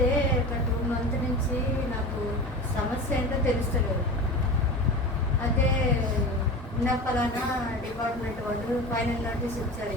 అయితే ఒక 2 మంత్ నుంచి నాకు సమస్య ఏంటో తెలుస్తలేదు. అదే ఉన్న పలానా డిపార్ట్మెంట్ వాళ్ళు ఫైనల్ నోటీస్ ఇచ్చారు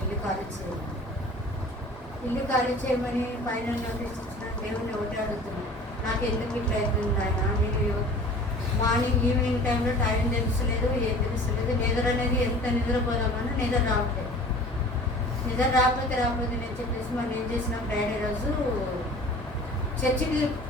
ఇల్లు ఖాళీ చేయమని ఫైనల్ నోటీస్ ఇచ్చిన దేవుడిని ఒకటి అడుగుతున్నాను, నాకు ఎందుకు ఇట్లా అవుతుంది ఆయన? నేను మార్నింగ్ ఈవినింగ్ టైంలో టైం తెలుస్తలేదు, ఏం తెలుస్తలేదు. నిద్ర అనేది ఎంత నిద్రపోదామన్నా నిద్ర రావట్లేదు. నిద్ర రాకపోతే నేను చెప్పేసి మనం ఏం చేసిన ఫ్రైడే రోజు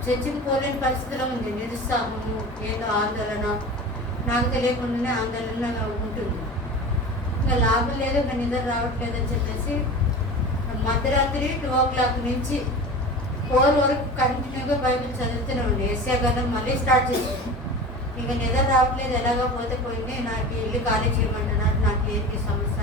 చర్చికి పోలేని పరిస్థితిలో ఉంది. నిరుత్సాహము, ఏదో ఆందోళన, నాకు తెలియకుండానే ఆందోళన ఉంటుంది. ఇంకా లాభం లేదు, ఇంకా నిద్ర రావట్లేదు అని చెప్పేసి మధ్యరాత్రి 2 o'clock నుంచి 4 వరకు కంటిన్యూగా బైబిల్ చదువుతూనే ఉండే. ఎస్ఏ గణం మళ్ళీ స్టార్ట్ చేసింది. ఇంకా నిద్ర రావట్లేదు, ఎలాగో పోయింది. నాకు ఇల్లు ఖాళీ చేయమంటున్నారు, నాకు ఏంటి సమస్య?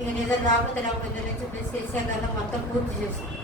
ఇక నిద్ర రాకపోతే అని చెప్పేసి ఎస్ఏ గణం మొత్తం పూర్తి చేసింది.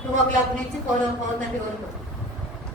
2 o'clock నుంచి 4:30 వరకు.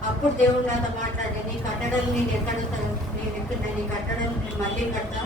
అప్పుడు దేవుడు నాతో మాట్లాడి, నీ కట్టడలు నేను ఎక్కడుతాను, నీ కట్టడలు నేను మళ్ళీ కడతా,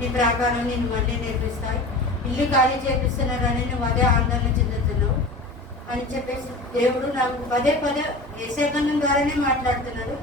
నీ ప్రాకారం నేను మళ్ళీ నేర్పిస్తాను, ఇల్లు ఖాళీ చేపిస్తున్నారని నువ్వు అదే ఆందోళన చెందుతున్నావు అని చెప్పేసి దేవుడు నాకు పదే ఏసేగంధం ద్వారానే మాట్లాడుతున్నాడు.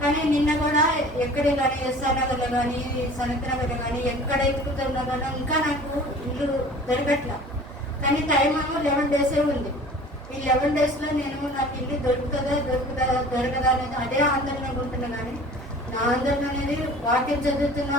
కానీ నిన్న కూడా ఎక్కడే కానీ ఎస్ఆర్ నగర్లో కానీ సనత్ నగర్లో కానీ ఎక్కడ ఎత్తుకుతున్నా కానీ ఇంకా నాకు ఇల్లు దొరకట్లా. కానీ టైం ఏమో 11 days ఉంది. ఈ 11 daysలో నేను నాకు ఇల్లు దొరకదా అనేది అదే ఆందోళన ఉంటున్నా. కానీ నా ఆందోళన అనేది వాక్యం చదువుతున్నా,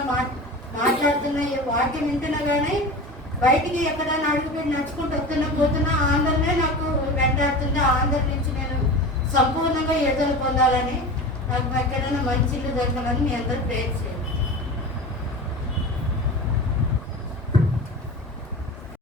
మాట్లాడుతున్నా, వాక్యం వింటున్నా, కానీ బయటికి ఎక్కడైనా అడుగుపెట్టి నడుచుకుంటూ పోతున్నా ఆందోళనే నాకు వెంటాడుతుంది. ఆందోళన నుంచి నేను సంపూర్ణంగా ఎదురు పొందాలని, నాకు ఎక్కడైనా మంచి ఇల్లు దొరకాలని మీ అందరూ ప్రేర్ చేయాలి.